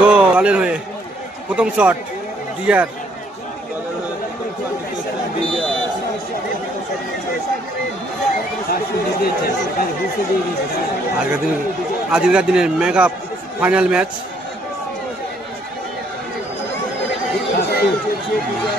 গোলের হয়ে প্রথম শট ডিয়ার। আজকের দিনের মেগা ফাইনাল ম্যাচ।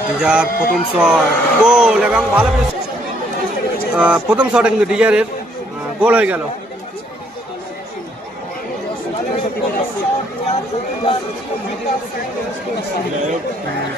ডিজার প্রথম শট গোল এবং ভালো প্রথম শটে কিন্তু ডিজারের গোল হয়ে গেল।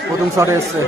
প্রথম শটে এসছে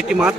একটি মাঠ।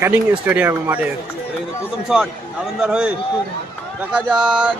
ক্যানিং স্টেডিয়াম মাঠে প্রথম শট নালন্দার হয়ে দেখা যাক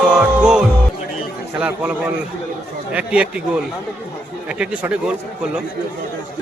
শট গোল। খেলার ফলাফল একটি গোল, একটি শটে গোল করলো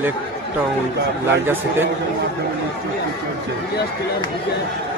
লেকটাউন লাল জার্সিতে।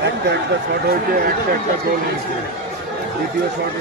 একটা শট হয়েছে, একটা গোল হয়েছে। দ্বিতীয় শট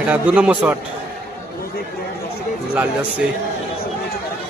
এটা 2 নম্বর শট লাল জার্সি।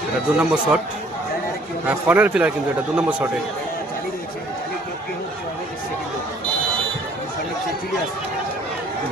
এটা 2 নম্বর শট, কর্নার ফিলার কিন্তু এটা 2 নম্বর শটে।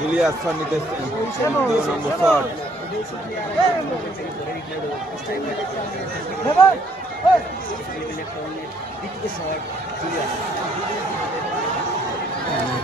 জুলিয়াস শট নিতে 2 নম্বর শট।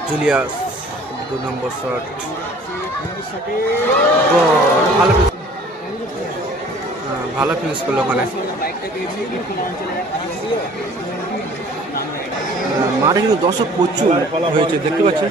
জুলিয়াস 2 নম্বর শট ভালো ফিনিশ করলো ওখানে। মাঠে কিন্তু দর্শক প্রচুর হয়েছে দেখতে পাচ্ছে।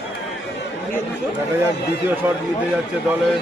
দ্বিতীয় শট নিতে যাচ্ছে দলের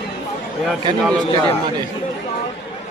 মাঠে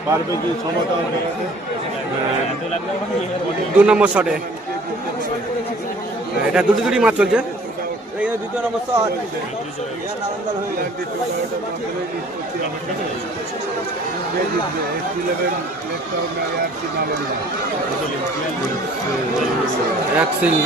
পারবে কি সমতা 2 নম্বর শটে। এটা দুটি মাঠ চলছে। দ্বিতীয় নম্বর শট নালন্দার হয়ে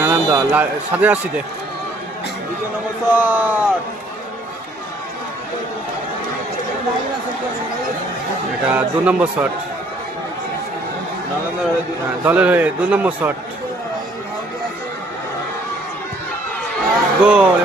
নালন্দা সাথে আসিতে। দ্বিতীয় নম্বর শট এটা 2 নম্বর শট নালন্দার হয়ে দলের হয়ে 2 নম্বর শট গোল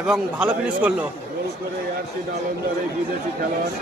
এবং ভালো ফিনিশ করলো। গোল করে আরসি নালন্দার এই বিদেশি খেলোয়াড়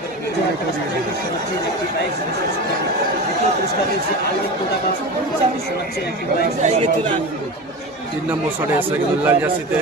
3 নম্বর শটে এসে কিন্তু লাল জার্সিতে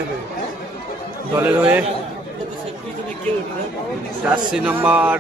দলের হয়ে জার্সি নাম্বার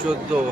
14।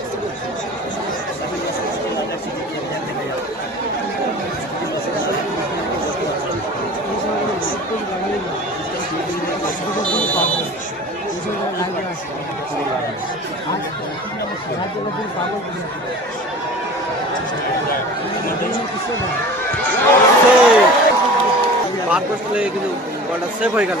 কিন্তু বলটা সেভ হয়ে গেল।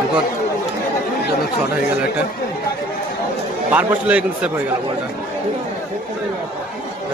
বিপদজনক শট হয়ে গেল একটা, বার পোস্ট লেগে কিন্তু সেভ হয়ে গেল বলটা।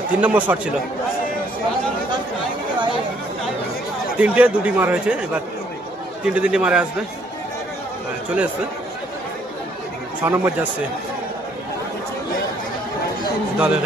3 নম্বর শট ছিল। 3টে 2টি মার হয়েছে, এবার 3টে মারে আসবে। চলে আসছে 6 নম্বর যাচ্ছে দলের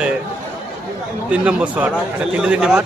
3 নম্বর শট। 3টে মার,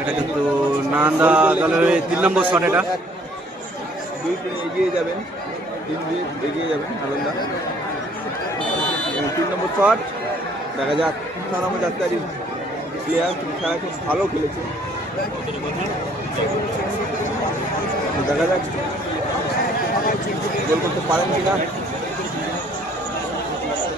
এটা কিন্তু নালন্দা দলের 3 নম্বর শট। এটা 2 এগিয়ে যাবেন, 3 এগিয়ে যাবেন নালন্দা। 3 নম্বর শট দেখা যাক 6 নম্বর যাত্রারি প্লেয়ার খেলা খুব ভালো খেলেছে। দেখা যাক গোল করতে পারেন কিনা।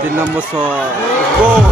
3 নম্বর শট গোল।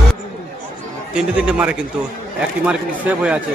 3টে মারে কিন্তু একটি মারে কিন্তু সেভ হয়ে আছে।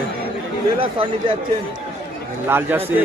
শট নিতে যাচ্ছেন লাল জার্সি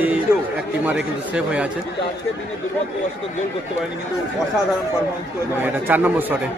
একটি মারে কিন্তু সেভ হয়ে আছে। কিন্তু আজকে দিনে দুর্ভাগ্যবশত গোল করতে পারেনি, কিন্তু অসাধারণ পারফরমেন্স করেছে। এটা 4 নম্বর শটে,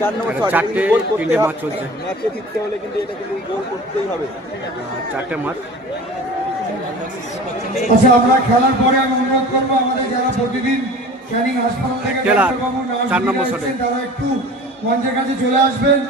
4 নম্বর এটা শট, চারটে, গোল করতে তিনটে হবে। মার চলছে। ম্যাচে ফিরতে হলে কিন্তু এটা কিন্তু গোল করতেই হবে। 4টে মার। আচ্ছা, আমরা খেলার পরে আমি অনুরোধ করবো আমাদের যারা প্রতিদিন ক্যানিং হাসপাতাল থেকে টেলার, ডাক্তারবাবু, নার্স 4 নম্বর দিদিরা শটে। এসেছেন, তারা একটু মঞ্চের কাছে চলে আসবেন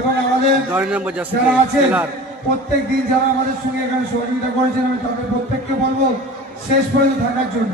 এবং আমাদের 10 নম্বর জার্সি যারা আছেন টেলার। প্রত্যেক দিন যারা আমাদের সঙ্গে এখানে সহযোগিতা করেছেন, আমি তাদের প্রত্যেককে বলবো শেষ পর্যন্ত থাকার জন্য।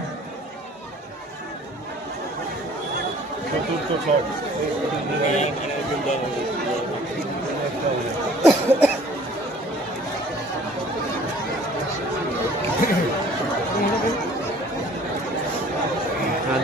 চতুর্থ শট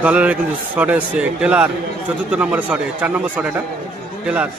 দলের কিন্তু শটে এসছে টেলার, 4র্থ নম্বরের শটে, 4 নম্বর শট এটা টেলার।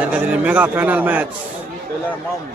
আজকের দিনে মেগা ফাইনাল ম্যাচ,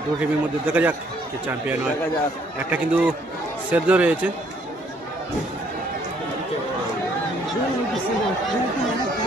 দু টিমের মধ্যে দেখা যাক কে চ্যাম্পিয়ন হয়। একটা কিন্তু সেদ্ধ রয়েছে।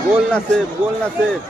গোল না সেভ, গোল না সেভ।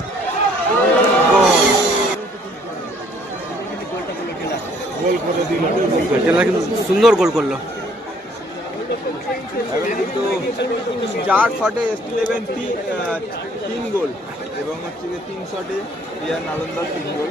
গোল করে দিল। টেলার কিন্তু সুন্দর গোল করলো। এখন কিন্তু 4 শটে S11 3 গোল এবং হচ্ছে 3 শটে রিয়ান নালন্দা 3 গোল।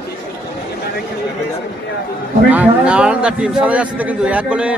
নালন্দা টিম সাদা জার্সিতে কিন্তু 1 গোলে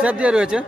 সেভ দিয়ে রয়েছে।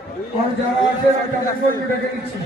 আর যারা আছেন আমি তাদেরকে একটু ডেকে নিচ্ছি।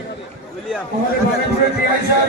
উইলিয়াম আমাদের মানিকপুরের DI স্যার,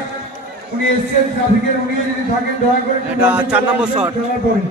উনি এসছেন ট্রাফিকের, উনি যদি থাকেন দয়া করে একটু এটা মঞ্চে 4 চলে নম্বর আসবেন শট। খেলার পরে।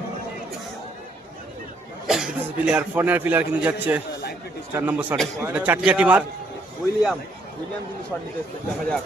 প্লেয়ার ফর্নার প্লেয়ার কিন্তু যাচ্ছে 4 নম্বর শটে। এটা 4টি মার। উইলিয়াম কিন্তু শট নিতে এসছে, দেখা যাক।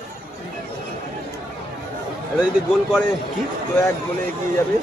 এটা যদি গোল করে কি তো 1 গোলে এগিয়ে যাবে,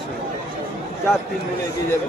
4-3 গোলে এগিয়ে যাবে।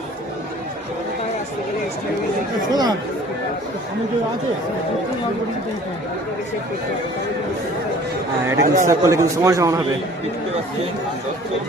এটা কিন্তু সেভ করলে কিন্তু সময় সমান হবে। দেখতে পাচ্ছেন দর্শক,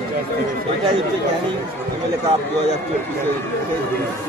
এটাই হচ্ছে ক্যানিং এমএলএ কাপ 2024-এর শেষ দৃশ্য।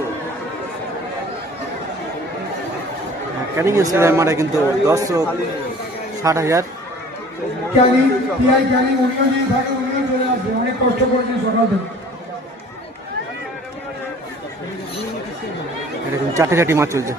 ক্যানিং স্টেডিয়াম মাঠে কিন্তু দর্শক 60,000। ক্যানিং, DI ক্যানিং, উনিও যদি থাকেন উনিও চলে আসবেন, অনেক কষ্ট করেছেন সকাল থেকে। এটা কিন্তু 4টি মার চলছে।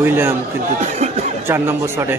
উইলিয়াম কিন্তু 4 নম্বর শটে।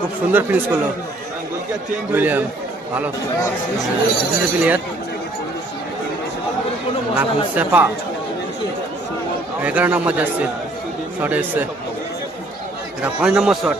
খুব সুন্দর ফিনিশ করলো গোলকিপার চেঞ্জ উইলিয়াম, ভালো প্লেয়ার। নাকুল সেফা 11 নম্বর যাচ্ছে শট এসছে। এটা 5 নম্বর শট।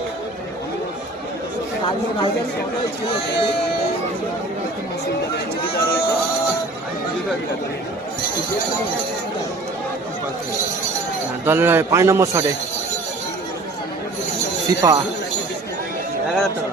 দলের 5 নম্বর শটে সিফা। 1000 টাকা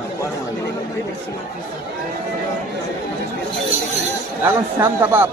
এখন শ্যাম থাপাপ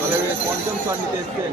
দলের 5ম শট নিতে এসছেন।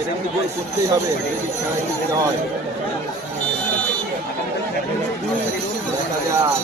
এটা কিন্তু গোল করতেই হবে যদি খেলা জিততে হয়। দেখা যাক।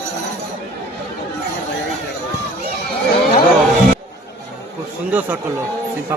খুব সুন্দর শট করলো সিফা।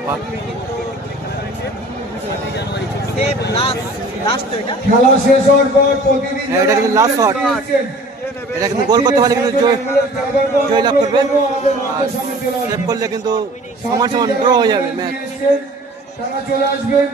খেলা শেষ হওয়ার পর প্রতিদিন এটা কিন্তু last shot। এটা কিন্তু গোল করতে পারলে কিন্তু জয় লাভ করবে, আর সেভ করলে কিন্তু সমান ড্র হয়ে যাবে ম্যাচ। তারা চলে আসবেন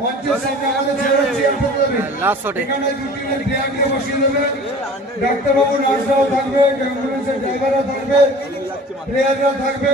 মঞ্চের সামনে, আমাদের ছেলেরা চেয়ার পেতে দেবে। লাস্ট শটে এখানে দু টিমের প্লেয়ারকে বসিয়ে দেবে, ডাক্তারবাবু, নার্সরাও থাকবে, অ্যাম্বুলেন্সের ড্রাইভাররা থাকবে, প্লেয়াররা থাকবে।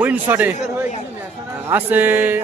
উইন শটে আসে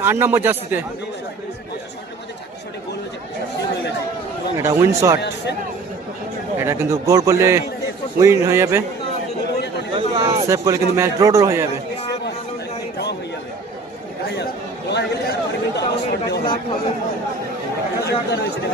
8 নম্বর জার্সিতে। এটা উইন শট, এটা কিন্তু গোল করলে উইন হয়ে যাবে, সেভ করলে কিন্তু ম্যাচ ড্র হয়ে যাবে।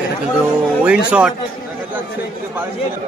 এটা কিন্তু উইন শট,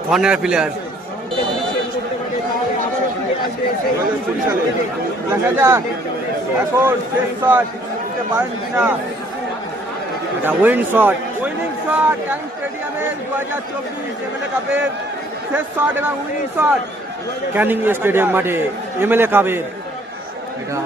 কর্নার প্লেয়ার। দেখা যাক এখন শেষ শট দিতে পারেন কিনা। এটা win shot, winning shot Canning স্টেডিয়ামের 2024 এমএলএ কাপের শেষ শট এবং উইনিং শট। ক্যানিং স্টেডিয়াম মাঠে এমএলএ কাপের এটা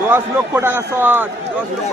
10 লক্ষ টাকা শট, 10 লক্ষ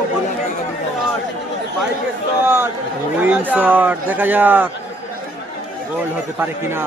শট, বাইকের শট, উইন শট। দেখা যাক গোল হতে পারে কিনা,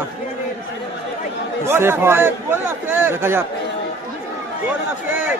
সেফ হয়, গোল না সেভ, দেখা যাক। গোল না সেভ।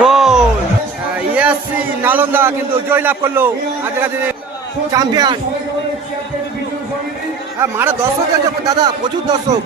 গোল, ইএসসি নালন্দা কিন্তু জয়লাভ করলো, আজকের দিনে চ্যাম্পিয়ন। হ্যাঁ মারা দর্শক আছে দাদা, প্রচুর দর্শক।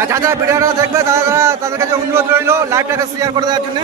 আর যারা ভিডিওটা দেখবে দাদা তাদের কাছে অনুরোধ রইল লাইভটাকে শেয়ার করে দেওয়ার জন্য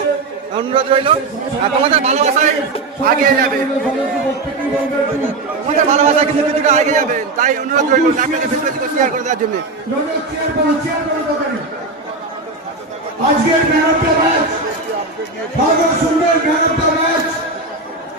অনুরোধ রইল। আর তোমাদের ভালোবাসায় এগিয়ে যাবে, তোমাদের ভালোবাসা কিন্তু কিছুটা এগিয়ে যাবে, তাই অনুরোধ রইল লাইভটাকে বেশি বেশি করে শেয়ার করে দেওয়ার জন্য। আজকের ম্যান অফ দ্য ম্যাচ, ভালো সুন্দর ম্যান অফ দ্য ম্যাচ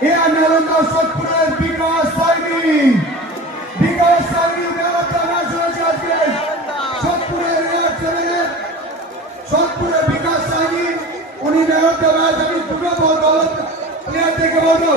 এয়া নালন্দা সোদপুরের Bikash Saini. Bikash Saini man of the match হয়েছে আজকে সোদপুরের এয়ার চ্যানেলের সোদপুরের বিকাশ সাইনি, উনি ম্যান অফ দ্য ম্যাচ। আমি দুটো প্লেয়ার থেকে বলবো,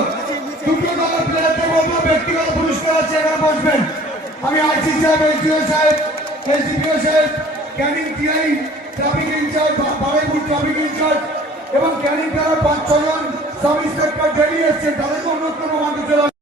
দুটো দলের প্লেয়ার থেকে বলবো ব্যক্তিগত পুরস্কার আছে, এখানে বসবেন। আমি আইসি সাহেব, এসডিও সাহেব, এসডিপিও সাহেব, Canning TI traffic incharge, Baruipur traffic incharge এবং ক্যানিং থানার 5-6 জন সাব ইন্সপেক্টর বেরিয়ে এসছেন, তাদেরকে অনুরোধ করবো মাঠে চলে